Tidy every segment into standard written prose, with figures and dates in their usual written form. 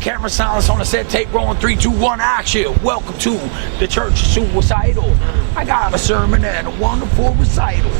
Camera silence on the set, tape rolling, 3, 2, 1, action. Welcome to the Church of Suicidal. I got a sermon and a wonderful recital.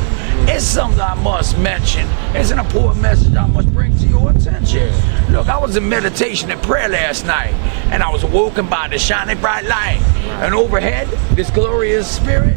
It's something I must mention. It's an important message I must bring to your attention. Look, I was in meditation and prayer last night, and I was awoken by the shining bright light. And overhead, this glorious spirit,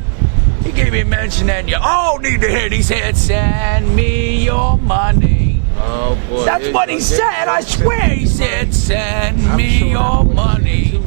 he gave me a mention, and you all need to hear. He said, send me your money. Oh boy. That's what he said, I swear. He said, send me your money.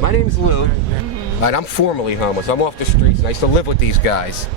My name's Lou, and I'm formerly homeless. I'm off the streets, and I used to live with these guys.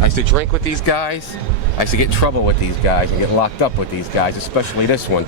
I used to drink with these guys. I used to get in trouble with these guys and get locked up with these guys, especially this one.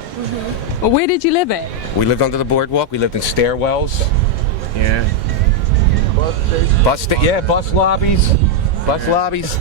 Well, where did you live at? We lived under the boardwalk. We lived in stairwells. Yeah. Bus lobbies. Bus lobbies.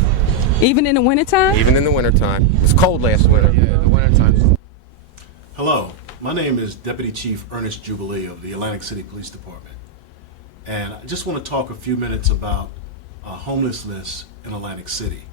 Even in the wintertime? Even in the wintertime. It was cold last winter. Yeah, the wintertime. Hello, my name is Deputy Chief Ernest Jubilee of the Atlantic City Police Department. And I just want to talk a few minutes about homelessness in Atlantic City.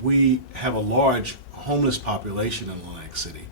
We have a large homeless population in Atlantic City,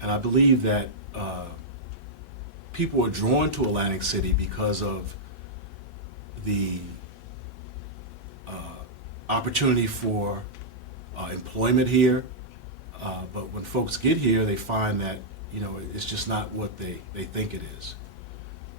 and I believe that people are drawn to Atlantic City because of the opportunity for employment here. But when folks get here, they find that, you know, it's just not what they think it is.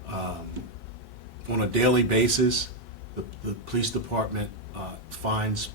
On a daily basis, the police department finds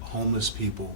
homeless people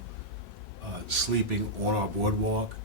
sleeping on our boardwalk,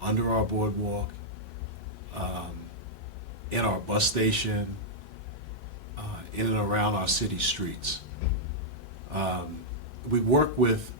under our boardwalk, in our bus station, in and around our city streets. We work with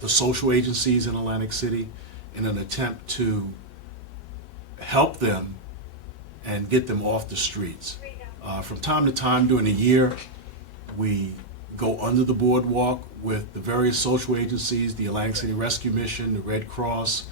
the social agencies in Atlantic City in an attempt to help them and get them off the streets. From time to time during the year, we go under the boardwalk with the various social agencies, the Atlantic City Rescue Mission, the Red Cross,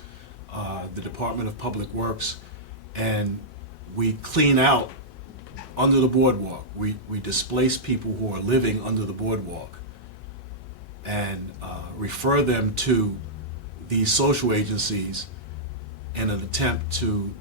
the Department of Public Works, and we clean out under the boardwalk. We displace people who are living under the boardwalk and refer them to these social agencies in an attempt to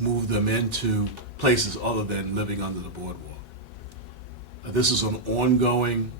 move them into places other than living under the boardwalk. This is an ongoing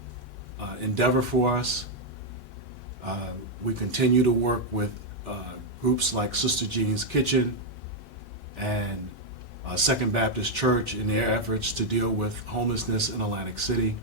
endeavor for us. We continue to work with groups like Sister Jean's Kitchen and Second Baptist Church in their efforts to deal with homelessness in Atlantic City.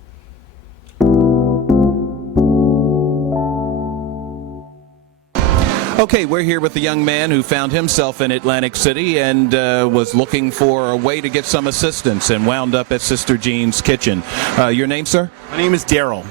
Okay, we're here with a young man who found himself in Atlantic City and was looking for a way to get some assistance and wound up at Sister Jean's Kitchen. Your name, sir? My name is Daryl.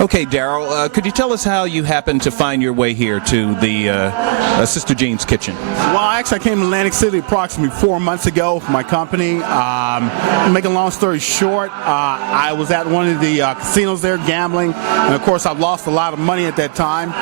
Okay, Daryl, could you tell us how you happened to find your way here to the Sister Jean's Kitchen? Well, actually, I came to Atlantic City approximately 4 months ago for my company. Make a long story short, I was at one of the casinos there gambling, and of course, I've lost a lot of money at that time.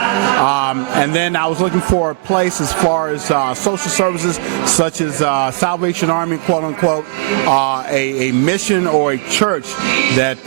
And then I was looking for a place as far as social services, such as Salvation Army, quote unquote, a mission or a church that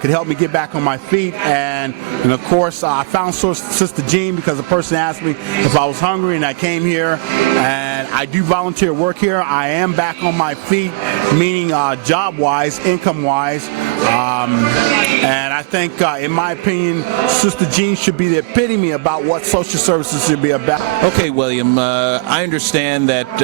could help me get back on my feet. And of course, I found Sister Jean because a person asked me if I was hungry, and I came here. And I do volunteer work here. I am back on my feet, meaning job-wise, income-wise. And I think, in my opinion, Sister Jean should be the epitome about what social services should be about. Okay, William, I understand that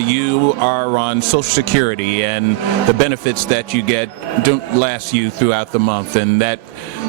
you are on Social Security, and the benefits that you get don't last you throughout the month, and that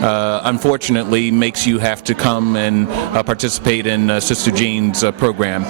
unfortunately makes you have to come and participate in Sister Jean's program.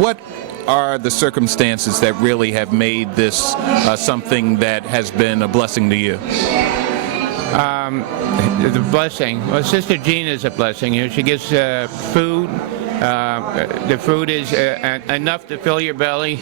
What are the circumstances that really have made this something that has been a blessing to you? The blessing. Well, Sister Jean is a blessing. You know, she gives food. The food is enough to fill your belly.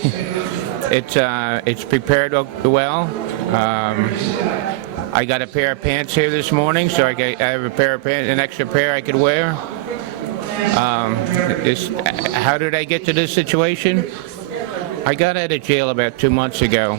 It's prepared well. I got a pair of pants here this morning, so I have a pair of pants, an extra pair I could wear. How did I get to this situation? I got out of jail about 2 months ago.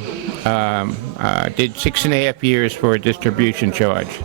Did 6.5 years for a distribution charge.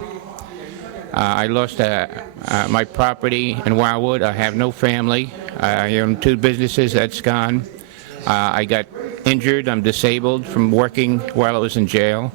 I lost my property in Wildwood. I have no family. I own 2 businesses. That's gone. I got injured. I'm disabled from working while I was in jail.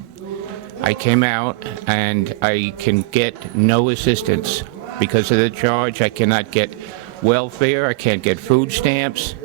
I came out, and I can get no assistance because of the charge. I cannot get welfare. I can't get food stamps.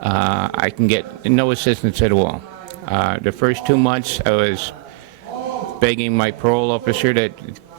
I can get no assistance at all. The first 2 months, I was begging my parole officer to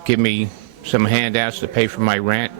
give me some handouts to pay for my rent.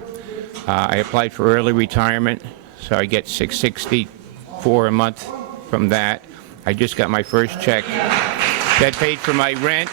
I applied for early retirement, so I get $664 a month from that. I just got my first check. That paid for my rent,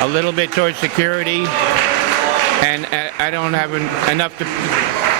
a little bit towards security, and I don't have enough to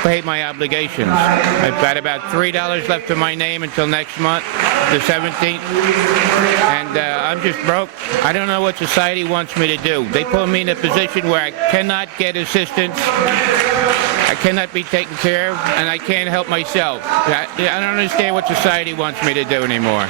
pay my obligations. I've got about $3 left to my name until next month, the 17th, and I'm just broke. I don't know what society wants me to do. They put me in a position where I cannot get assistance, I cannot be taken care of, and I can't help myself. I don't understand what society wants me to do anymore.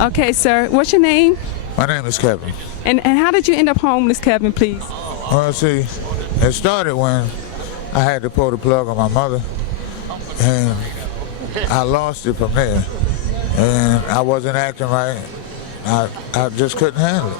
Okay, sir. What's your name? My name is Kevin. And how did you end up homeless, Kevin, please? Well, see, it started when I had to pull the plug on my mother, and I lost it from there. And I wasn't acting right. I just couldn't handle it.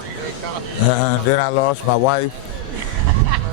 And then I lost my wife,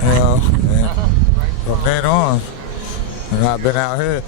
and from then on, and I've been out here.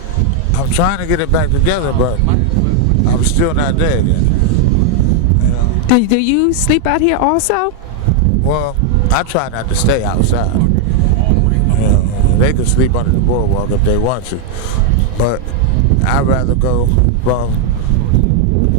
I'm trying to get it back together, but I'm still not there yet. Do you sleep out here also? Well, I try not to stay outside. They can sleep under the boardwalk if they want to, but I'd rather go from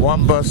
one bus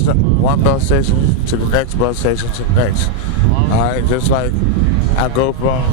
station to the next bus station to the next. All right, just like I go from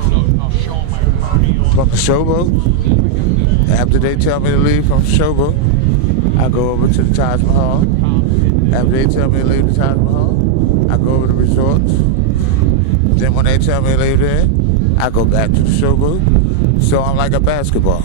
the showboat. After they tell me to leave from the showboat, I go over to the Taj Mahal. After they tell me to leave the Taj Mahal, I go over to the resorts. Then when they tell me to leave there, I go back to the showboat. So I'm like a basketball.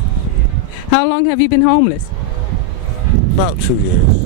How long have you been homeless? About 2 years.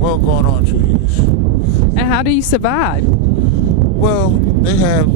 Well, going on 2 years. And how do you survive? Well, they have,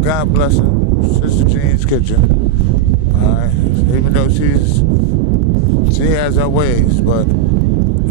God bless her, Sister Jean's Kitchen. All right, even though she has her ways, but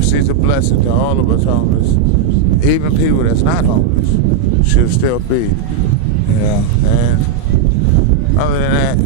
she's a blessing to all of us homeless. Even people that's not homeless, she'll still feed. And other than that,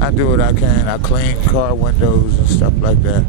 I do what I can. I clean car windows and stuff like that.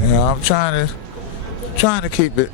I'm trying to keep it.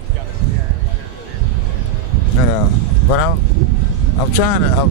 But I'm trying to.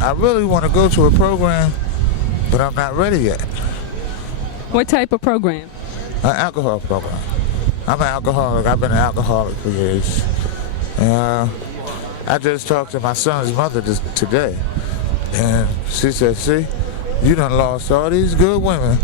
I really want to go to a program, but I'm not ready yet. What type of program? An alcohol program. I'm an alcoholic. I've been an alcoholic for years. I just talked to my son's mother today, and she said, "See, you done lost all these good women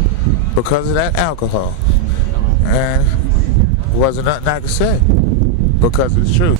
because of that alcohol." And wasn't nothing I could say because it's true.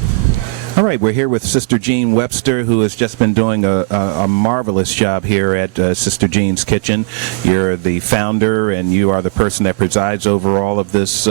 All right, we're here with Sister Jean Webster, who has just been doing a marvelous job here at Sister Jean's Kitchen. You're the founder, and you are the person that presides over all of this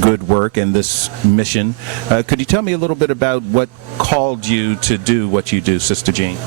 good work and this mission. Could you tell me a little bit about what called you to do what you do, Sister Jean?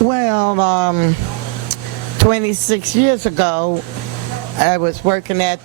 Well, 26 years ago, I was working at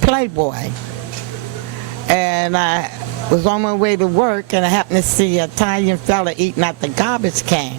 Playboy, and I was on my way to work, and I happened to see an Italian fella eating out the garbage can.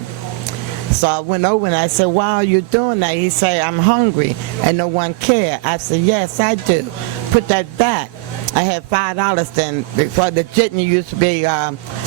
So I went over and I said, "Why are you doing that?" He said, "I'm hungry and no one cares." I said, "Yes, I do. Put that back." I had $5 then. Before the jitney used to be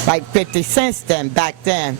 like 50 cents then, back then.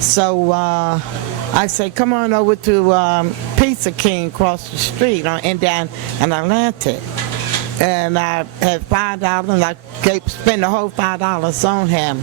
So I said, "Come on over to Pizza King across the street on Indiana and Atlantic." And I had $5, and I spent the whole $5 on him.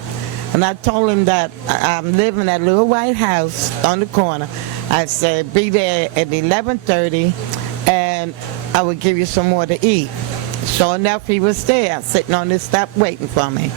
And I told him that I'm living in that little white house on the corner. I said, "Be there at 11:30, and I would give you some more to eat." Sure enough, he was there, sitting on this step waiting for me.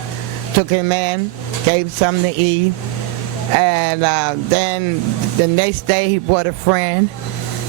Took him in, gave him something to eat, and then the next day he brought a friend.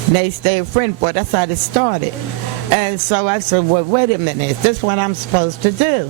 Next day a friend brought. That's how it started. And so I said, "Well, wait a minute, is this what I'm supposed to do?"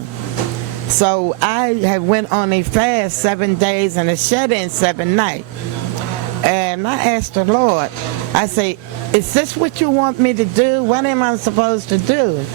So I had went on a fast 7 days and a shut-in 7 nights. And I asked the Lord, I say, "Is this what you want me to do? What am I supposed to do?"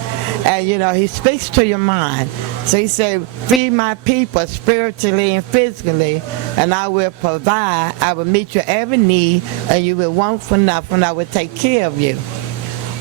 And he speaks to your mind. So he said, "Feed my people spiritually and physically, and I will provide. I will meet your every need, and you will want for nothing. I will take care of you."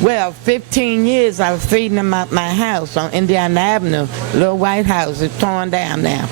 Well, 15 years I was feeding them at my house on Indiana Avenue, little white house. It's torn down now.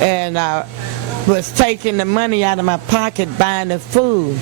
And I was taking the money out of my pocket buying the food.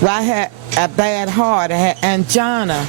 Well, I had a bad heart. I had angina,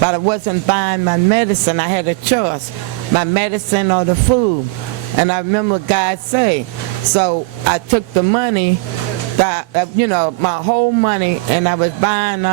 but I wasn't buying my medicine. I had a choice, my medicine or the food. And I remember God say, so I took the money, my whole money, and I was buying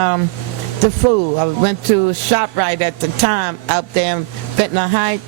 the food. I went to ShopRite at the time out there in Fentanyl Heights,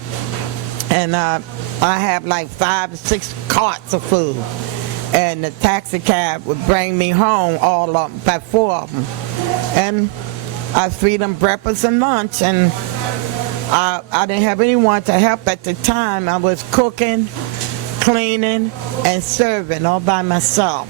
and I had like 5 or 6 carts of food. And the taxi cab would bring me home, all of them, about 4 of them. And I feed them breakfast and lunch, and I didn't have anyone to help at the time. I was cooking, cleaning, and serving all by myself.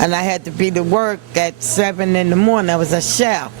And I had to be to work at 7 in the morning. I was a chef.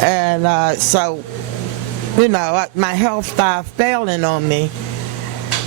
And so my health started failing on me.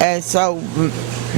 And so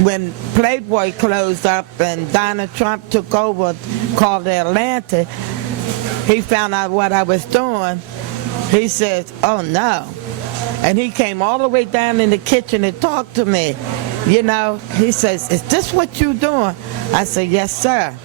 when Playboy closed up and Donald Trump took over, called Atlanta, he found out what I was doing. He says, oh no. And he came all the way down in the kitchen and talked to me. He says, is this what you doing? I said, yes, sir.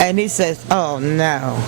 And he says, oh no.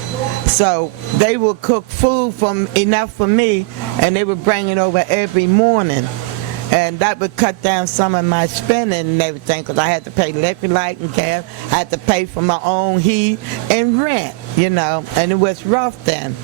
So they would cook food enough for me, and they would bring it over every morning. And that would cut down some of my spending and everything, because I had to pay electric, light, and gas. I had to pay for my own heat and rent, and it was rough then.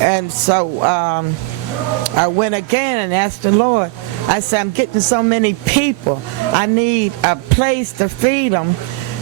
And so I went again and asked the Lord. I said, I'm getting so many people. I need a place to feed them,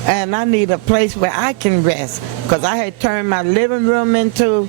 and I need a place where I can rest, because I had turned my living room into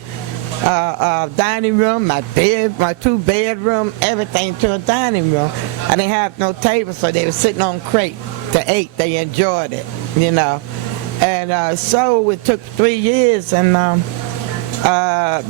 dining room, my bed, my 2-bedroom, everything to a dining room. I didn't have no table, so they were sitting on crate to eat. They enjoyed it, And so it took 3 years, and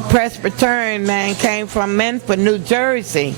Presbyterian man came from Memphis, New Jersey,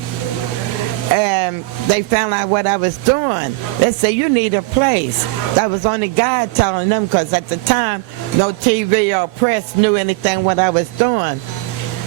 and they found out what I was doing. They said, you need a place. That was only God telling them, because at the time, no TV or press knew anything what I was doing.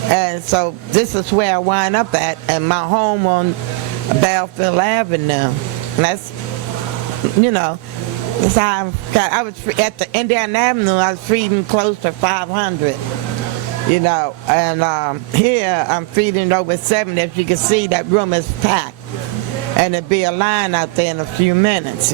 And so this is where I wind up at my home on Belfield Avenue. And that's, that's how I was at the Indiana Avenue. I was feeding close to 500. And here I'm feeding over 70. If you can see, that room is packed, and there'll be a line out there in a few minutes,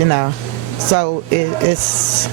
So it's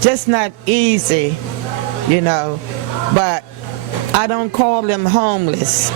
just not easy, but I don't call them homeless.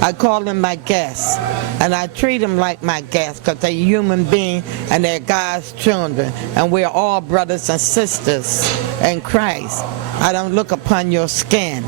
I call them my guests, and I treat them like my guests, because they're human beings and they're God's children, and we're all brothers and sisters in Christ. I don't look upon your skin.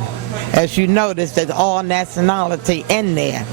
As you notice, there's all nationality in there.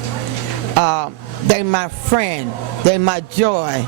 They're my friend, they're my joy,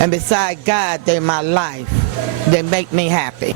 and beside God, they're my life. They make me happy.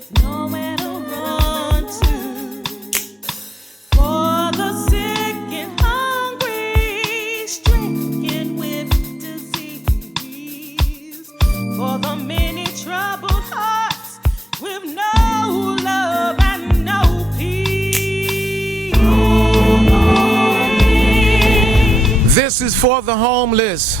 This is for the homeless.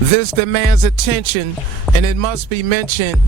This demands attention, and it must be mentioned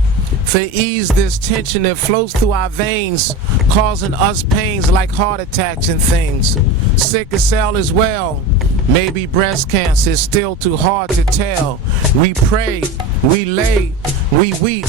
to ease this tension that flows through our veins, causing us pains like heart attacks and things. Sickle cell as well. Maybe breast cancer is still too hard to tell. We pray, we lay, we weep,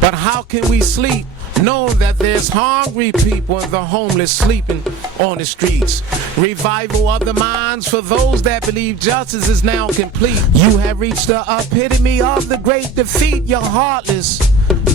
but how can we sleep knowing that there's hungry people and the homeless sleeping on the streets? Revival of the minds for those that believe justice is now complete. You have reached the epitome of the great defeat. You're heartless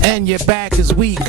and your back is weak,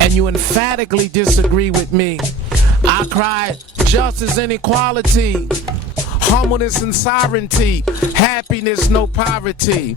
and you emphatically disagree with me. I cry justice and equality, humbleness and sovereignty, happiness, no poverty.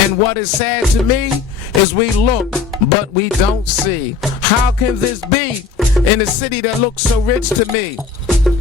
And what is sad to me is we look, but we don't see. How can this be in a city that looks so rich to me?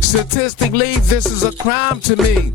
Statistically, this is a crime to me.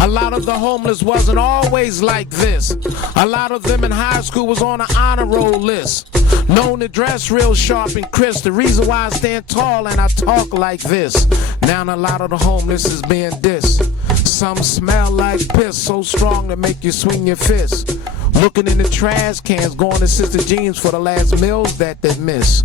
A lot of the homeless wasn't always like this. A lot of them in high school was on an honor roll list. Known to dress real sharp and crisp. The reason why I stand tall and I talk like this. Now a lot of the homeless is being dissed. Some smell like piss, so strong to make you swing your fist. Looking in the trash cans, going to Sister Jean's for the last meals that they miss.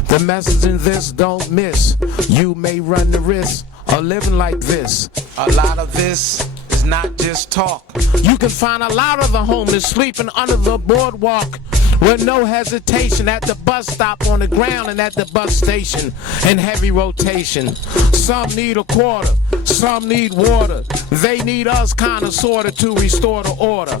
The message in this, don't miss. You may run the risk of living like this. A lot of this is not just talk. You can find a lot of the homeless sleeping under the boardwalk with no hesitation, at the bus stop, on the ground, and at the bus station in heavy rotation. Some need a quarter, some need water. They need us kinda sorta to restore the order.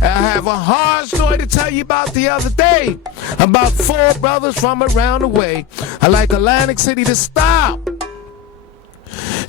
I have a hard story to tell you about the other day, about 4 brothers from around the way. I like Atlantic City to stop.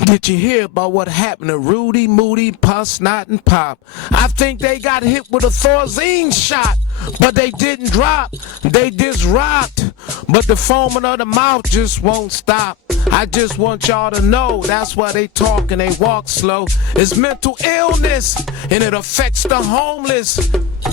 Did you hear about what happened to Rudy, Moody, Puss, Snot, and Pop? I think they got hit with a Thorazine shot, but they didn't drop, they just rocked. But the foaming of the mouth just won't stop. I just want y'all to know that's why they talk and they walk slow. It's mental illness and it affects the homeless.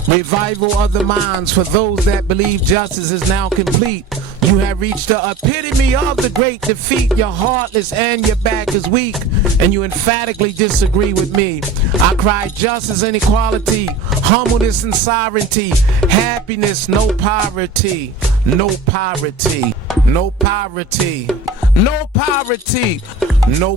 Revival of the minds for those that believe justice is now complete. You have reached the epitome of the great defeat. You're heartless and your back is weak, and you emphatically disagree with me. I cry justice and equality, humbleness and sovereignty, happiness, no poverty, no poverty, no poverty, no poverty, no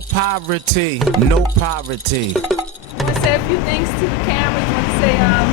poverty, no poverty. You want to say a few things to the camera? You want to say how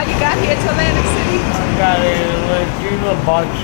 you got here to Atlantic City? I got here with Gina Butch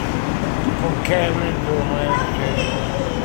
from Cameron to Atlantic City.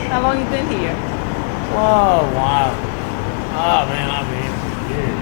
How long you been here? Oh, wow. Oh, man, I've been here for years.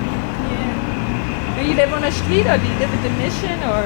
Yeah. Do you live on the street, or do you live at the Mission, or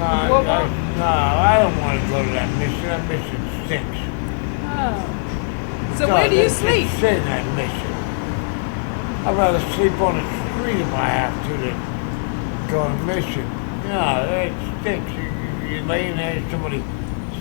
No, I don't want to go to that Mission. That Mission stinks. Oh. So where do you sleep? Sit in that Mission. I'd rather sleep on the street if I have to than go to Mission. No, it stinks. You're laying there, somebody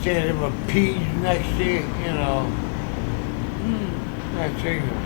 standing with peas next to you, you know. That's ignorant.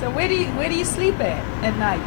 So where do you sleep at night?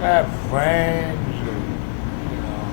I have friends, or, you know,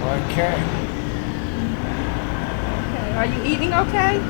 well, I can. Okay. Are you eating okay?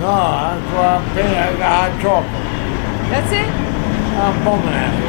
No, that's why I'm paying. I got hot chocolate. That's it? I'm bumming at it.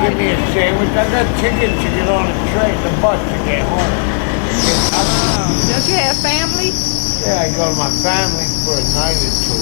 Give me a sandwich. I got tickets to get on the train, the bus to get home. Don't you have family? Yeah, I go to my family for a night or two.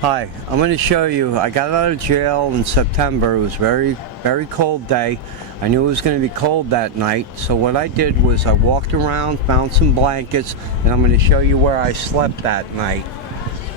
Hi, I'm going to show you. I got out of jail in September. It was a very, very cold day. I knew it was going to be cold that night, so what I did was I walked around, found some blankets, and I'm going to show you where I slept that night.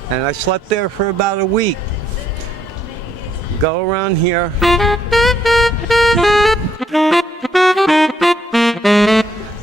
And I slept there for about a week. Go around here.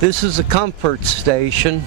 This is a comfort station.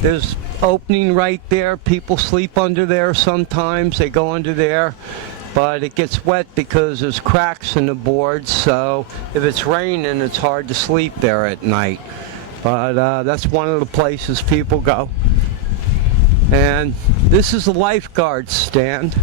There's opening right there. People sleep under there sometimes. They go under there. But it gets wet because there's cracks in the boards. So if it's raining, it's hard to sleep there at night. But that's one of the places people go. And this is the lifeguard stand.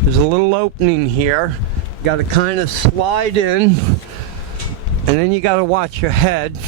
There's a little opening here. You got to kind of slide in, and then you got to watch your head.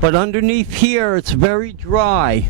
But underneath here, it's very dry.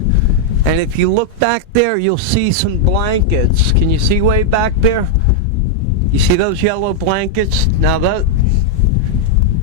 And if you look back there, you'll see some blankets. Can you see way back there? You see those yellow blankets? Now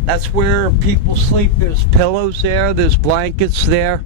that's where people sleep. There's pillows there, there's blankets there.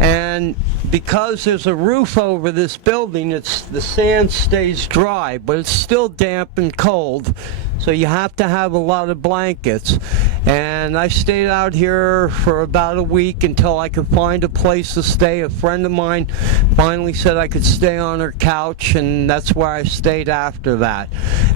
And because there's a roof over this building, the sand stays dry, but it's still damp and cold. So you have to have a lot of blankets. And I stayed out here for about a week until I could find a place to stay. A friend of mine finally said I could stay on her couch, and that's where I stayed after that.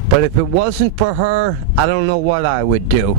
But if it wasn't for her, I don't know what I would do.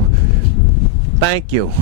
Thank you.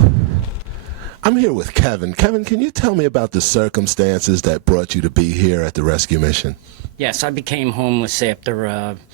I'm here with Kevin. Kevin, can you tell me about the circumstances that brought you to be here at the rescue mission? Yes, I became homeless after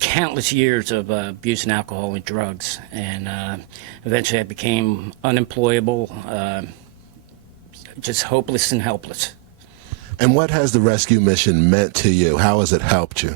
countless years of abuse and alcohol and drugs, and eventually I became unemployable, just hopeless and helpless. And what has the rescue mission meant to you? How has it helped you?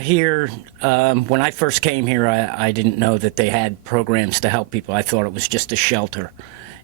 Here, when I first came here, I didn't know that they had programs to help people. I thought it was just a shelter.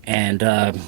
And the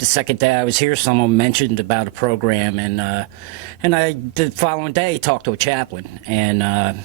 second day I was here, someone mentioned about a program, and the following day talked to a chaplain and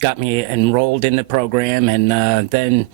got me enrolled in the program, and then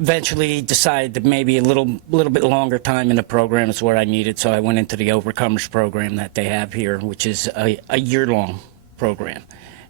eventually decided that maybe a little bit longer time in the program is what I needed. So I went into the Overcomers program that they have here, which is a year-long program.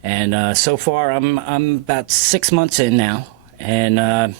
And so far, I'm about 6 months in now, and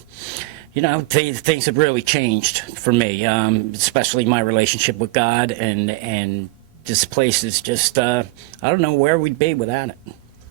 you know, things have really changed for me, especially my relationship with God, and this place is just I don't know where we'd be without it.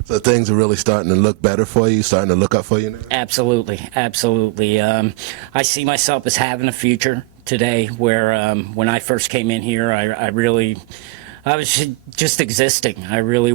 So things are really starting to look better for you, starting to look up for you now? Absolutely, absolutely. I see myself as having a future today, where when I first came in here, I was just existing. I really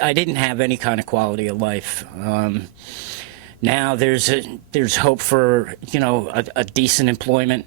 I didn't have any kind of quality of life. Now there's hope for, you know, a decent employment,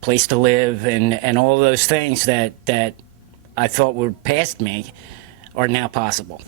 place to live, and all those things that I thought were past me are now possible.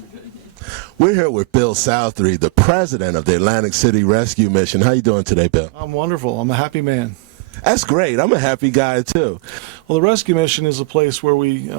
We're here with Bill Southry, the president of the Atlantic City Rescue Mission. How you doing today, Bill? I'm wonderful. I'm a happy man. That's great. I'm a happy guy, too. Well, the Rescue Mission is a place where we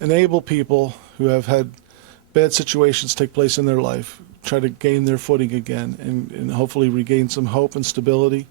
enable people who have had bad situations take place in their life, try to gain their footing again, and hopefully regain some hope and stability,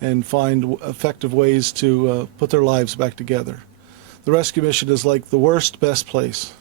and find effective ways to put their lives back together. The Rescue Mission is like the worst, best place.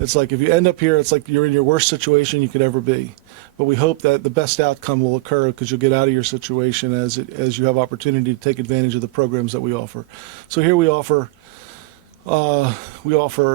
It's like if you end up here, it's like you're in your worst situation you could ever be. But we hope that the best outcome will occur because you'll get out of your situation as you have opportunity to take advantage of the programs that we offer. So here we offer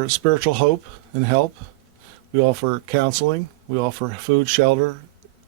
spiritual hope and help. We offer counseling. We offer food, shelter.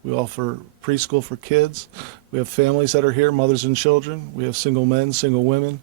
We offer preschool for kids. We have families that are here, mothers and children. We have single men, single women,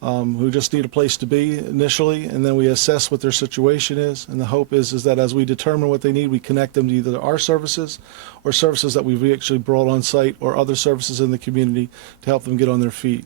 who just need a place to be initially, and then we assess what their situation is. And the hope is that as we determine what they need, we connect them to either our services or services that we've actually brought on site or other services in the community to help them get on their feet.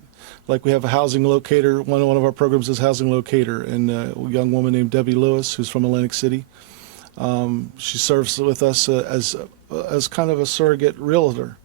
Like we have a housing locator. One of our programs is housing locator, and a young woman named Debbie Lewis, who's from Atlantic City. She serves with us as kind of a surrogate realtor.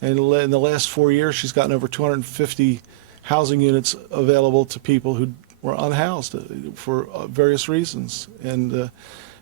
And in the last 4 years, she's gotten over 250 housing units available to people who were unhoused for various reasons. And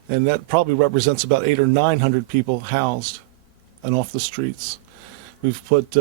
that probably represents about 800 or 900 people housed and off the streets. We've put,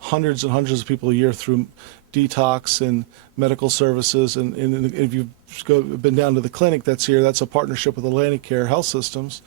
hundreds and hundreds of people a year through detox and medical services. And if you've been down to the clinic that's here, that's a partnership with Atlantic Care Health Systems.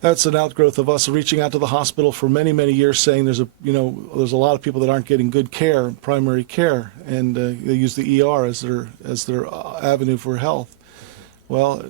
That's an outgrowth of us reaching out to the hospital for many, many years, saying there's a lot of people that aren't getting good care, primary care, and they use the ER as their avenue for health. Well,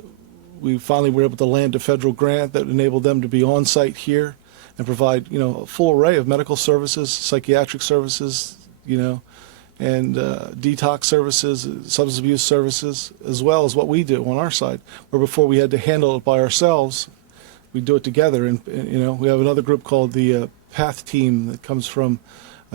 we finally were able to land a federal grant that enabled them to be on site here and provide a full array of medical services, psychiatric services, and detox services, substance abuse services, as well as what we do on our side. Where before we had to handle it by ourselves, we do it together. And we have another group called the PATH team that comes from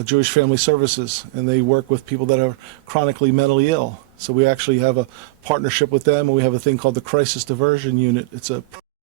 Jewish Family Services, and they work with people that are chronically mentally ill. So we actually have a partnership with them, and we have a thing called the Crisis Diversion Unit. It's a